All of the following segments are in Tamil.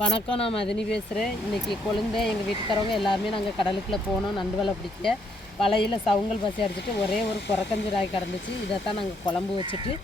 வணக்கம், நான் மதினி பேசுகிறேன். இன்றைக்கி கொழுந்தை எங்கள் வீட்டுக்காரவங்க எல்லாருமே நாங்கள் கடலுக்குள்ளே போனோம் நண்டு வலை பிடிக்க. வலையில் சவுங்கல் பசி அடிச்சுட்டு ஒரே ஒரு குரக்கஞ்சிராய் கிடந்துச்சு. இதைத்தான் நாங்கள் குழம்பு வச்சுட்டு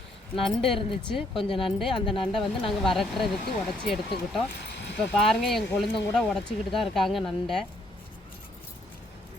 நண்டு இருந்துச்சு கொஞ்சம் நண்டு. அந்த நண்டை வந்து நாங்கள் வரட்டுறதுக்கு உடச்சி எடுத்துக்கிட்டோம். இப்போ பாருங்கள், என் கொழுந்தம் கூட உடச்சிக்கிட்டு தான் இருக்காங்க நண்டை.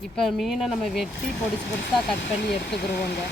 இப்போ மீனை நம்ம வெட்டி பொடிசாக கட் பண்ணி எடுத்துக்கிடுவோங்க.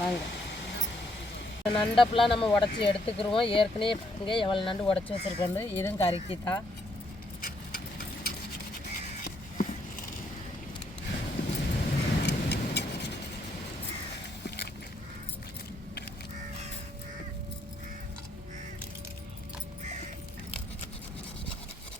வாங்க, நண்டப்பெல்லாம் நம்ம உடச்சி எடுத்துக்கிடுவோம். ஏற்கனவே பாருங்க எவ்வளோ நண்டு உடச்சி வச்சுருக்கோண்டு. இதுவும் கறிக்கு தான்.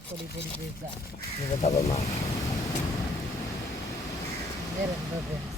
பொடி பொடி பீஸா ரொம்ப பேசு.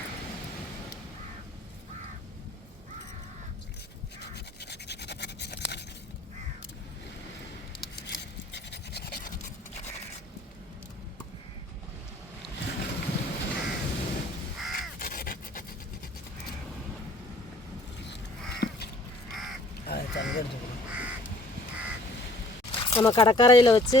நம்ம கடற்கரையில் வச்சு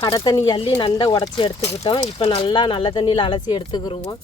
கடை தண்ணி அள்ளி நண்டை உடச்சி எடுத்துக்கிட்டோம். இப்போ நல்ல தண்ணியில் அலசி எடுத்துக்கிடுவோம்.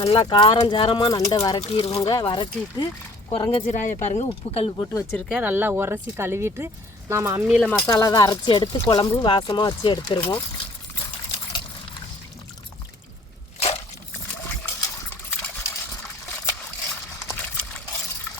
நல்லா காரஞ்சாரமாக நண்டை வரட்டிடுவோங்க. வரட்டிட்டு குரங்கச்சிராயை பாருங்கள், உப்பு கல் போட்டு வச்சுருக்கேன். நல்லா உரசி கழுவிட்டு நம்ம அம்மியில் மசாலாவை அரைச்சி எடுத்து குழம்பு வாசமாக வச்சு எடுத்துருவோம்.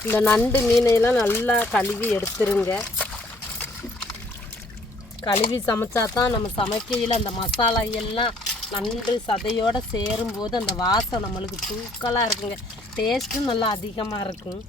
இந்த நண்டு மீனையெல்லாம் நல்லா கழுவி எடுத்துருங்க. கழுவி சமைச்சா தான் நம்ம சமைக்கையில் அந்த மசாலா எல்லாம் நண்டு சதையோடு சேரும்போது அந்த வாசம் நம்மளுக்கு தூக்கலாக இருக்குங்க. டேஸ்ட்டும் நல்லா அதிகமாக இருக்கும்.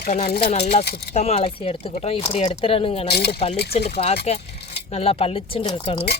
இப்போ நண்டை நல்லா சுத்தமாக அலசி எடுத்துக்கிட்டோம். இப்படி எடுத்துடணுங்க. நண்டு பளிச்சுண்டு பார்க்க நல்லா பளிச்சுண்டு இருக்கணும்.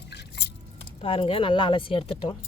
பாருங்கள், நல்லா அலசி எடுத்துட்டோம்.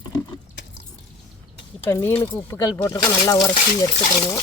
இப்போ மீனுக்கு உப்புக்கல் போட்டிருக்கோம். நல்லா உரசி எடுத்துக்கிடுவோம்.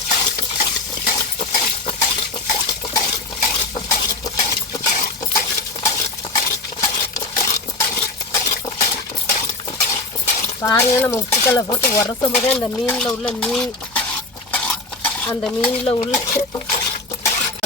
பாருங்கள், நம்ம உப்புக்கல்லை போட்டு உரசும் போதே அந்த மீனில் உள்ள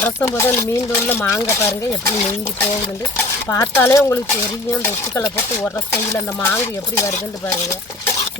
உரசும் போது அந்த மீனில் உள்ள மாங்காய் பாருங்கள் எப்படி நீங்கி போகுதுண்டு. பார்த்தாலே உங்களுக்கு தெரியும். அந்த உப்புக்கல்லை போட்டு உரசையில் அந்த மாங்காய் எப்படி வருதுன்னு பாருங்கள்.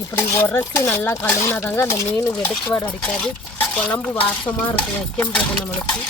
இப்படி உரசி நல்லா கழுவினாதாங்க அந்த மீன் வெடுக்குவாடு அடிக்காது. குழம்பு வாசமாக இருக்கும் வைக்கும் போது நம்மளுக்கு.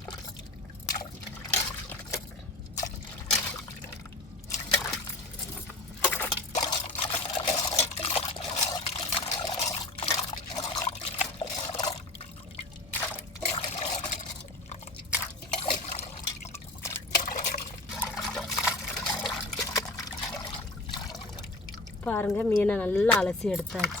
பாருங்கள், மீனை நல்லா அலசி எடுத்தாச்சு.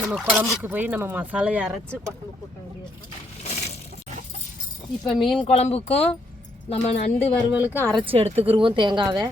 நம்ம குழம்புக்கு போய் நம்ம மசாலையை அரைச்சி குழம்பு கூட்ட வேண்டியது. இப்போ மீன் குழம்புக்கும் நம்ம நண்டு வறுவலுக்கும் அரைச்சி எடுத்துக்கிடுவோம் தேங்காவை.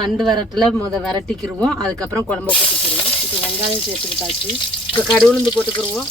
நண்டு வரட்டில் விரட்டிக்கிடுவோம். அதுக்கப்புறம் குழம்பு போட்டுக்கிடுவோம். இப்போ வெங்காயம் சேர்த்துக்கிட்டாச்சு. இப்போ கடுகுளுந்து போட்டுக்கிடுவோம்.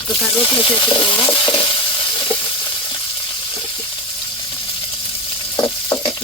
இப்போ கருவேப்பிலை சேர்த்துக்கிடுவோம்.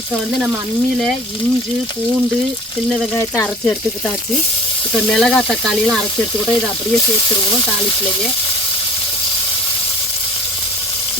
இப்போ நம்ம அம்மியில் இஞ்சி பூண்டு சின்ன வெங்காயத்தை அரைச்சி எடுத்துக்கிட்டாச்சு. இப்போ மிளகாய் தக்காளியெல்லாம் அரைச்சி எடுத்துக்கிட்டோம். இதை அப்படியே சேர்த்துருவோம். தாளிப்புலையே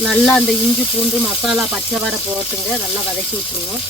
நல்லா அந்த இஞ்சி பூண்டு மசாலா பச்சை வடை போட்டுங்க நல்லா வதக்கி விட்டுருவோம்.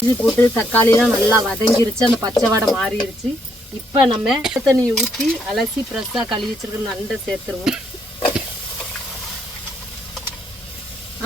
இஞ்சி போட்டு தக்காளிலாம் நல்லா வதங்கிருச்சு. அந்த பச்சை வடை மாறிடுச்சு. இப்போ நம்ம தண்ணியை ஊற்றி அலசி ஃப்ரெஷ்ஷாக கழுவி வச்சிருக்கிற நண்டை சேர்த்துருவோம்.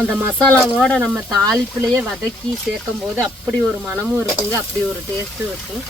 அந்த மசாலாவோட நம்ம தாளிப்புலையே வதக்கி சேர்க்கும் போது அப்படி ஒரு மனமும் இருக்குங்க, அப்படி ஒரு டேஸ்ட்டும் இருக்கும்.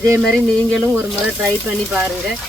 இதே மாதிரி நீங்களும் ஒரு முறை ட்ரை பண்ணி பாருங்கள்.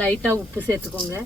லைட்டாக உப்பு சேர்த்துக்கோங்க.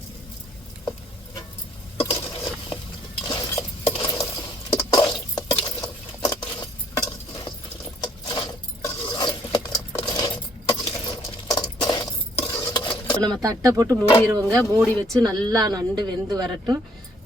நம்ம தட்டை போட்டு மூடிடுவோங்க. மூடி வச்சு நல்லா நண்டு வெந்து வரட்டும்.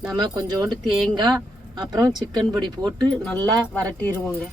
நம்ம கொஞ்சோண்டு தேங்காய் அப்புறம் சிக்கன் பொடி போட்டு நல்லா வரட்டிடுவோங்க.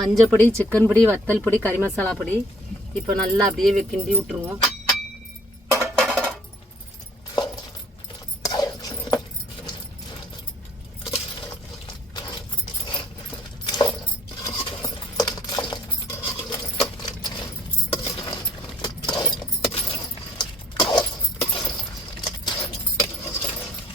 மஞ்சள் பொடி, சிக்கன் பொடி, வத்தல் பொடி, கறி மசாலா பொடி இப்போ நல்லா அப்படியே கிண்டி விட்டுருவோம்.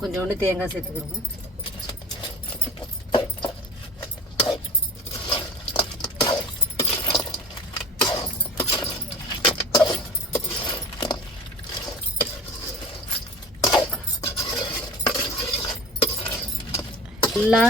கொஞ்சோண்டு தேங்காய் சேர்த்துக்கிறோம். நல்லா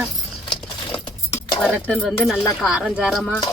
வரட்டல் நல்லா காரஞ்சாரமாக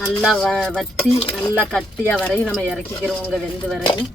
நல்லா வற்றி நல்லா கட்டியாக வரையும் நம்ம இறக்கிக்கிறோங்க. வெந்து வரையும்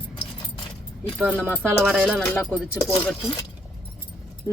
இப்போ அந்த மசாலா வடையெல்லாம் நல்லா கொதித்து போகட்டும்.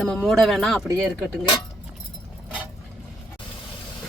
நம்ம மூட வேணாம், அப்படியே இருக்கட்டுங்க.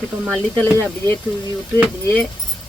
இப்போ மல்லித்தலையை அப்படியே தூவி விட்டு அப்படியே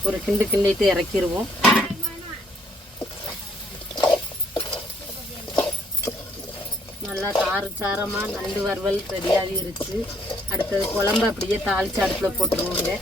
ஒரு கிண்டிட்டு இறக்கிடுவோம். நல்லா காரச்சாரமாக நண்டு வறுவல் ரெடியாகிருச்சு. அடுத்தது குழம்பு அப்படியே தாளித்து அடுப்பில் போட்டுருவோங்க.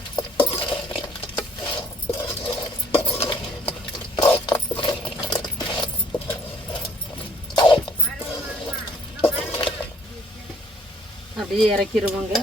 அப்படியே இறக்கிடுவோங்க.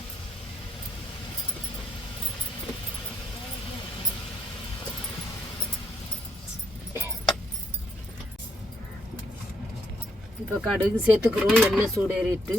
இப்போ கடுகு சேர்த்துக்கிறோம். எண்ணெய் சூடேறிட்டு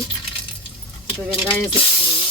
இப்போ வெங்காயம் சேர்த்துக்கிறோம்.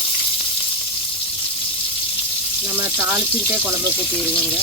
நம்ம தாளிச்சுக்கிட்டே குழம்பு கூட்டிடுவோங்க.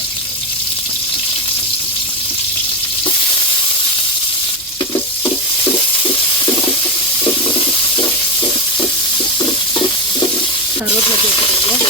கருவேப்பிலை சேர்த்துக்கிறோம்.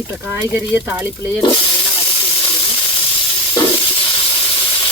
இப்போ காய்கறியை தாளிப்புலையே நல்லா வதக்கி வச்சுக்கிறோம்.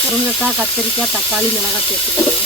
முருங்கைக்காய், கத்திரிக்காய், தக்காளி, மிளகாய் சேர்த்துக்கிறோம்.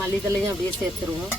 மல்லித்தலையும் அப்படியே சேர்த்துருவோம்.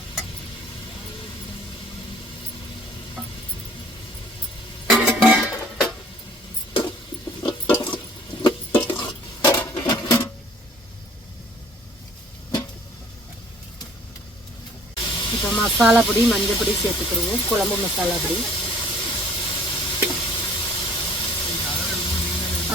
இப்போ மசாலா பொடி, மஞ்சள் பொடி சேர்த்துக்கிடுவோம். குழம்பு மசாலா பொடி,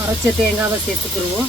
அரைச்ச தேங்காவை சேர்த்துக்கிடுவோம்.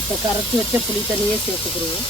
இப்போ கரைச்சி வச்ச புளி தண்ணியே சேர்த்துக்கிடுவோம்.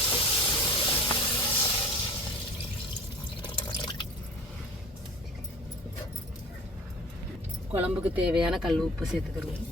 குழம்புக்கு தேவையான கல் உப்பு சேர்த்துக்கிடுவோம்.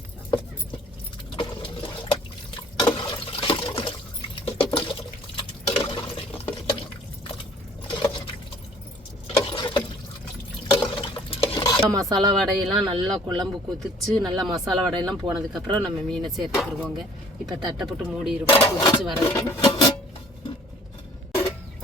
மசாலா வடையெல்லாம் நல்லா குழம்பு கொதிச்சு நல்லா மசாலா வடையெல்லாம் போனதுக்கப்புறம் நம்ம மீனை சேர்த்துக்கிடுவோங்க. இப்போ தட்டை போட்டு மூடிடுவோம். கொதிச்சு வரைக்கும்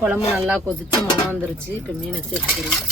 குழம்பு நல்லா கொதிச்சு மனம் வந்துருச்சு. இப்போ மீனை சேர்த்துக்கிடுவோம்.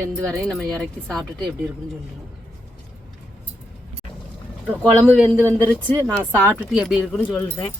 வெந்து வரையும் நம்ம இறக்கி சாப்பிட்டுட்டு எப்படி இருக்குன்னு சொல்லிடுவோம். இப்போ குழம்பு வெந்து வந்துருச்சு. நான் சாப்பிட்டுட்டு எப்படி இருக்குன்னு சொல்கிறேன்.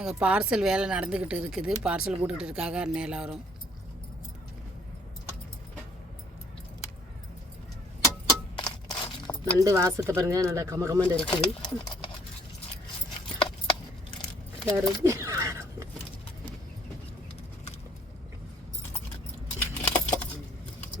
அங்கே பார்சல் வேலை நடந்துக்கிட்டு இருக்குது. பார்சல் போட்டுக்கிட்டு இருக்காங்க அண்ணன் எல்லாரும். நண்டு வாசத்தை பாருங்க, நல்லா கமகமன்னு இருக்குது.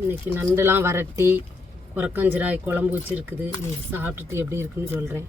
இன்னைக்கு நண்டுலாம் வரட்டி குரக்கஞ்சிராய் குழம்பு வச்சுருக்குது. இன்னைக்கு சாப்பிட்டுட்டு எப்படி இருக்குன்னு சொல்கிறேன்.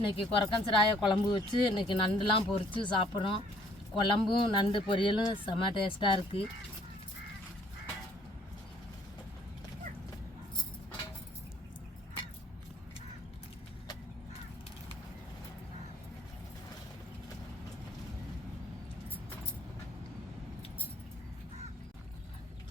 இன்றைக்கி குரக்கஞ்சிராய குழம்பு வச்சு இன்றைக்கி நண்டுலாம் பொரித்து சாப்பிட்றோம். குழம்பும் நண்டு பொரியலும் செம்ம டேஸ்ட்டாக இருக்குது.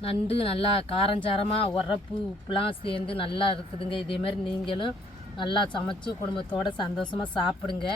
நண்டு நல்லா காரஞ்சாரமாக உரப்பு உப்புலாம் சேர்ந்து நல்லா இருக்குதுங்க. இதேமாதிரி நீங்களும் நல்லா சமைச்சு குடும்பத்தோடு சந்தோஷமாக சாப்பிடுங்க.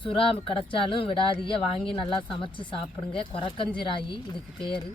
சுறா கிடச்சாலும் விடாதீங்க, வாங்கி நல்லா சமைச்சு சாப்பிடுங்க. குரக்கஞ்சிராயி இதுக்கு பேர்.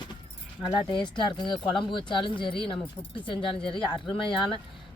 நல்லா டேஸ்ட்டாக இருக்குங்க. குழம்பு வச்சாலும் சரி, நம்ம புட்டு செஞ்சாலும் சரி,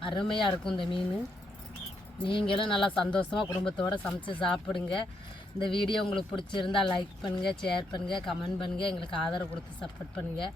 அருமையாக இருக்கும் இந்த மீன். நீங்களும் நல்லா சந்தோஷமாக குடும்பத்தோடு சமைச்சு சாப்பிடுங்க. இந்த வீடியோ உங்களுக்கு பிடிச்சிருந்தால் லைக் பண்ணுங்கள், ஷேர் பண்ணுங்கள், கமெண்ட் பண்ணுங்கள். எங்களுக்கு ஆதரவு கொடுத்து சப்போர்ட் பண்ணுங்கள்.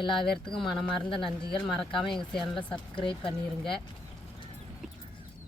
எல்லா பேர்த்துக்கும் மனமார்ந்த நன்றிகள். மறக்காமல் எங்கள் சேனலை சப்ஸ்கிரைப் பண்ணிடுங்க.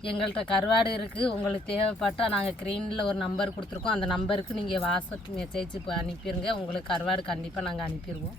எங்கள்கிட்ட கருவாடு இருக்குது. உங்களுக்கு தேவைப்பட்டால் நாங்கள் ஸ்க்ரீனில் ஒரு நம்பர் கொடுத்துருக்கோம். அந்த நம்பருக்கு நீங்கள் வாட்ஸ்அப் மெசேஜ் அனுப்பிடுங்க. உங்களுக்கு கருவாடு கண்டிப்பாக நாங்கள் அனுப்பிடுவோம்.